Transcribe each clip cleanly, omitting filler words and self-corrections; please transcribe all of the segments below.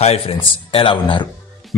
Hi friends, ఎలా ఉన్నారు?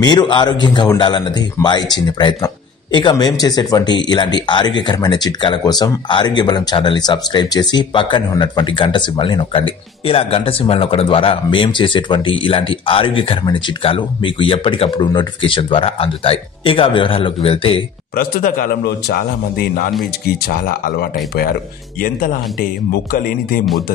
మీరు ఆరోగ్యంగా ఉండాలన్నది మా చిన్న ప్రయత్నం. ఇక మేం చేసేటువంటి ఇలాంటి ఆరోగ్యకరమైన చిట్కాల కోసం ఆరోగ్య బలం ఛానల్ ని సబ్స్క్రైబ్ చేసి పక్కనే ఉన్నటువంటి గంట సింబల్ ని నొక్కండి. ఇలా గంట సింబల్ నొక్కడం ద్వారా మేం చేసేటువంటి ఇలాంటి ఆరోగ్యకరమైన చిట్కాలు మీకు ఎప్పటికప్పుడు నోటిఫికేషన్ ద్వారా అందుతాయి. ఇక వివరాల్లోకి వెళ్తే, ప్రస్తుత కాలంలో చాలా మంది నాన్ వెజ్ కి చాలా అలవాటు అయిపోయారు. ఎంతలా అంటే ముక్క లేనిదే ముద్ద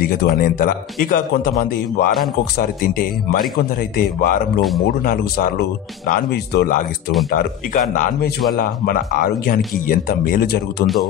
దిగదు అనేంతలా. ఇక కొంతమంది వారానికి ఒకసారి తింటే, మరికొందరైతే వారంలో 3-4 సార్లు నాన్ వెజ్ తో లాగిస్తూ ఉంటారు. ఇక నాన్ వెజ్ వల్ల మన ఆరోగ్యానికి ఎంత మేలు జరుగుతుందో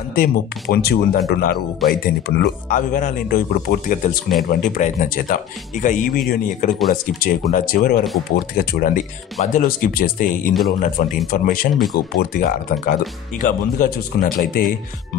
అంతే ముప్పు పొంచి ఉందంటున్నారు వైద్య నిపుణులు. ఆ వివరాలేంటో ఇప్పుడు పూర్తిగా తెలుసుకునేటువంటి ప్రయత్నం చేద్దాం. ఇక ఈ వీడియోని ఎక్కడ కూడా స్కిప్ చేయకుండా చివరి వరకు పూర్తిగా చూడండి. మధ్యలో స్కిప్ చేస్తే ఇందులో ఉన్నటువంటి ఇన్ఫర్మేషన్ మీకు పూర్తిగా అర్థం కాదు. ఇక ముందుగా చూసుకున్నట్లయితే,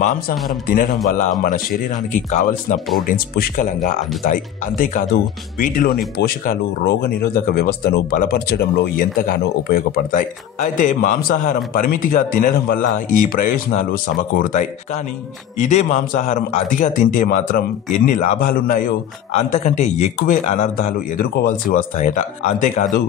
మాంసాహారం తినడం వల్ల మన శరీరానికి కావలసిన ప్రోటీన్స్ పుష్కలంగా అందుతాయి. అంతేకాదు వీటిలోని పోషకాలు రోగ నిరోధక వ్యవస్థను బలపరచడంలో ఎంతగానో ఉపయోగపడతాయి. అయితే మాంసాహారం పరిమితిగా తినడం వల్ల ఈ ప్రయోజనాలు సమకూరుతాయి. కానీ ఇదే మాంసాహారం అతిగా తింటే మాత్రం ఎన్ని లాభాలున్నాయో అంతకంటే ఎక్కువే అనర్థాలు ఎదుర్కోవాల్సి వస్తాయట. అంతేకాదు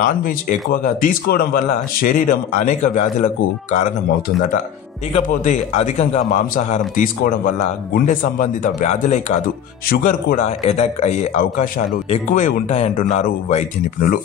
నాన్ వెజ్ ఎక్కువగా తీసుకోవడం వల్ల శరీరం అనేక వ్యాధులకు కారణమవుతుందట. ఇకపోతే అధికంగా మాంసాహారం తీసుకోవడం వల్ల గుండె సంబంధిత వ్యాధులే కాదు, షుగర్ కూడా అటాక్ అయ్యే అవకాశాలు ఎక్కువే ఉంటాయంటున్నారు వైద్య నిపుణులు.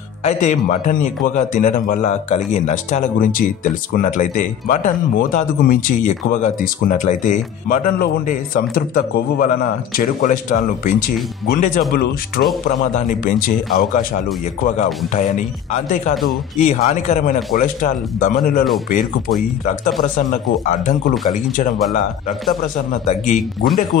అయితే మటన్ ఎక్కువగా తినడం వల్ల కలిగే నష్టాల గురించి తెలుసుకున్నట్లయితే, మటన్ మోతాదుకు మించి ఎక్కువగా తీసుకున్నట్లయితే మటన్ లో ఉండే సంతృప్త కొవ్వు వలన చెడు కొలెస్ట్రాల్ ను పెంచి గుండె జబ్బులు, స్ట్రోక్ ప్రమాదాన్ని పెంచే అవకాశాలు ఎక్కువగా ఉంటాయని, అంతేకాదు ఈ హానికరమైన కొలెస్ట్రాల్ ధమనులలో పేరుకుపోయి రక్త ప్రసరణకు అడ్డంకులు కలిగించడం వల్ల రక్త ప్రసరణ తగ్గి గుండెకు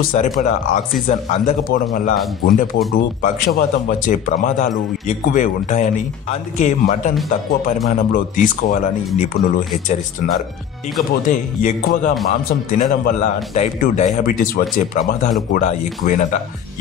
సరిపడా ఆక్సిజన్ అందకపోవడం వల్ల గుండెపోటు, పక్షవాతం వచ్చే ప్రమాదాలు ఎక్కువే ఉంటాయని, అందుకే మటన్ తక్కువ పరిమాణంలో తీసుకోవాలని నిపుణులు హెచ్చరిస్తున్నారు. ఇకపోతే ఎక్కువగా మాంసం తినడం వల్ల టైప్ 2 డయాబెటీస్ వచ్చే ప్రమాదాలు కూడా ఎక్కువేనట.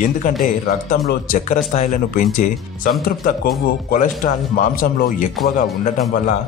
ఎందుకంటే రక్తంలో చక్కెర స్థాయిలను పెంచే సంతృప్త కొవ్వు, కొలెస్ట్రాల్ మాంసంలో ఎక్కువగా ఉండటం వల్ల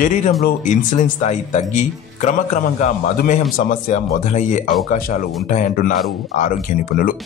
శరీరంలో ఇన్సులిన్ స్థాయి తగ్గి క్రమక్రమంగా మధుమేహం సమస్య మొదలయ్యే అవకాశాలు ఉంటాయంటున్నారు ఆరోగ్య నిపుణులు.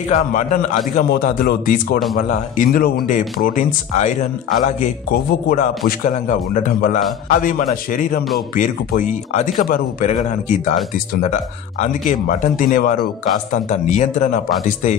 ఇక మటన్ అధిక మోతాదులో తీసుకోవడం వల్ల ఇందులో ఉండే ప్రోటీన్స్, ఐరన్, అలాగే కొవ్వు కూడా పుష్కలంగా ఉండటం వల్ల అవి మన శరీరంలో పేరుకుపోయి అధిక బరువు పెరగడానికి దారితీస్తుందట. అందుకే మటన్ తినేవారు కాస్తంత నియంత్రణ పాటిస్తే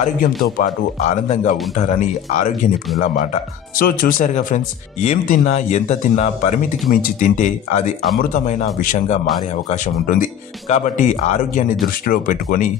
ఆరోగ్యంతో పాటు ఆనందంగా ఉంటారని ఆరోగ్య నిపుణుల మాట. సో చూశారుగా ఫ్రెండ్స్, ఏం తిన్నా ఎంత తిన్నా పరిమితికి మించి తింటే అది అమృతమైన విషంగా మారే అవకాశం ఉంటుంది. కాబట్టి ఆరోగ్యాన్ని దృష్టిలో పెట్టుకొని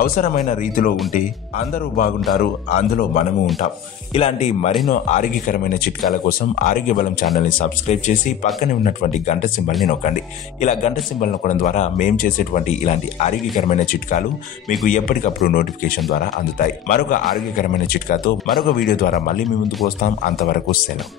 అవసరమైన రీతిలో ఉంటే అందరూ బాగుంటారు, అందులో మనము ఉంటాం. ఇలాంటి మరెన్నో ఆరోగ్యకరమైన చిట్కాల కోసం ఆరోగ్య బలం ఛానల్ ని సబ్స్క్రైబ్ చేసి పక్కనే ఉన్నటువంటి గంట సింబల్ ని నొక్కండి. ఇలా గంట సింబల్ నొక్కడం ద్వారా మేము చేసేటువంటి ఇలాంటి ఆరోగ్యకరమైన చిట్కాలు మీకు ఎప్పటికప్పుడు నోటిఫికేషన్ ద్వారా అందుతాయి. మరొక ఆరోగ్యకరమైన చిట్కాతో మరొక వీడియో ద్వారా మళ్ళీ మీ ముందుకు వస్తాం. అంతవరకు సెలవు.